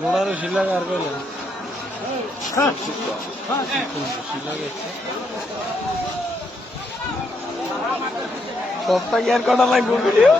মোড়ারও শিলাগ আর কইলেন সপ্তাহে আর কটা লাগবে ভিডিও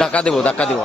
ধাক্কা দিব ধাক্কা দিব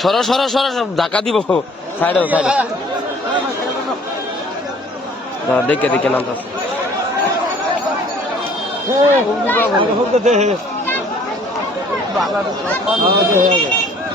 সরো সরো সরো ধাক্কা দিব সাইড সাইড দেখে দেখে নাম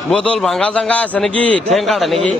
বোতল ভাঙ্গা চাঙ্গা আছে নাকি ঠেং কাটে নাকি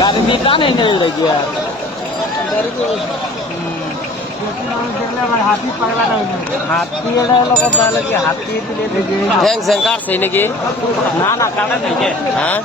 গাড়ি দিয়ে টানে নেই লাগি নাকি হ্যাঁ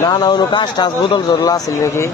না না কাজ টাজ বদল জরলা আছে নাকি